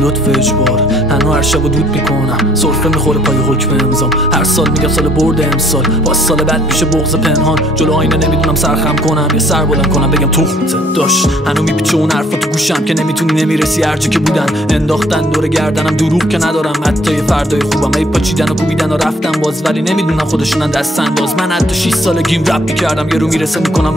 لطف اجبار. هنو هر شب دود میکنم، سرفه میخوره پای حکم امضام. هر سال میگم سال برد امسال، باز سال بعد میشه بغض پنهان. جلو آینه نمیدونم سرخم کنم یا سر بلند کنم بگم تخمته داشت. هنو میپیچه اون حرفا تو گوشم که نمیتونی نمیرسی هرچی که بودن. انداختن دور گردنم دروغ که ندارم، حتی فردای خوبم ای پاچیدن و کوبیدن و رفتن باز، ولی نمیدونم خودشونن دست انداز. من حتی 6 سالگیم رپ میکردم، یه رو میرسه میکنم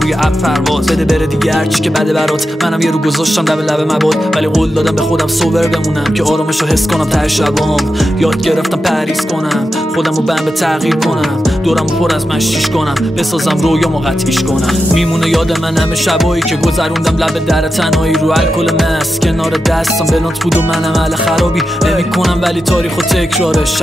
روی اپ پرواز. بده بره دیگه هرچی که بده برات، منم یه رو گذاشتم لب مباد، ولی قول دادم به خودم صبر بمونم که آرامشو حس کنم ته شبام. یاد گرفتم پریز کنم، خودمو بم به تغییر کنم، دورمو پر از مشیش کنم، بسازم رویامو قطعیش کنم. میمونه یاد من همه شبایی که گذروندم لب در تنهایی رو الکل مست کنار دستم. بلانت بود و منم اهل خرابی نمیکنم، ولی تاریخو تکرارش.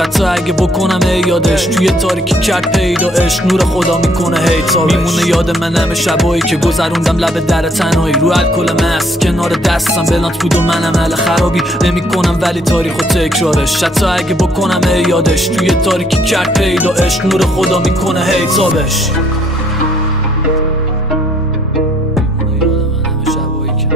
حتی اگه بکنم یادش توی تاریکی کرد پیداش، نور خدا میکنه هیتابش. میمونه یاد من همه شبایی که گذروندم لب در تنهایی رو الکل مست کنار دستم. بلانت بود و منم اهل خرابی نمیکنم، ولی تاریخو تکرارش. حتی اگه بکنم یادش توی تاریکی کرد پیداش، نور خدا میکنه هیتابش.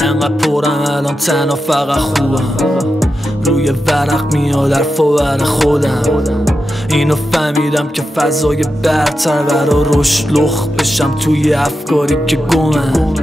انقدر پرم الان تنها فقط خوبم، روی ورق میاد حرفا بر خودم. اینو فهمیدم که فضای برتر برا رشد لخ بشم توی افکاری که گمم.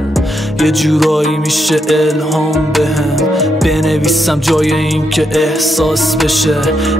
یه جورایی میشه الهام بهم بنویسم جای این که احساس بشه،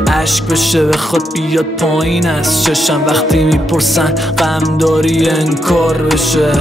عشق بشه بخواد بیاد پایین از چشم. وقتی میپرسن غم داری انکار بشه.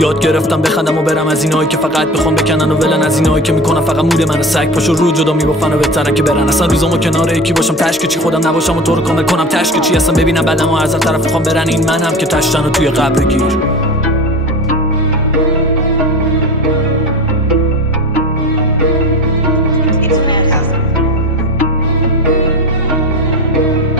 یاد گرفتم بخندم و برم از اینایی که فقط بخوام بکنن و ولن، از اینایی که میکنن فقط مود من سگ پاشو رو جدا میبافن و بهترن که برن. اصلا روزامو کنار یکی باشم تشک چی خودم نباشم و تو رو کامل کنم تشک چی اصلا ببینم بعدم و از طرف میخوام برن. این منم که تشتن و توی قبر گیر.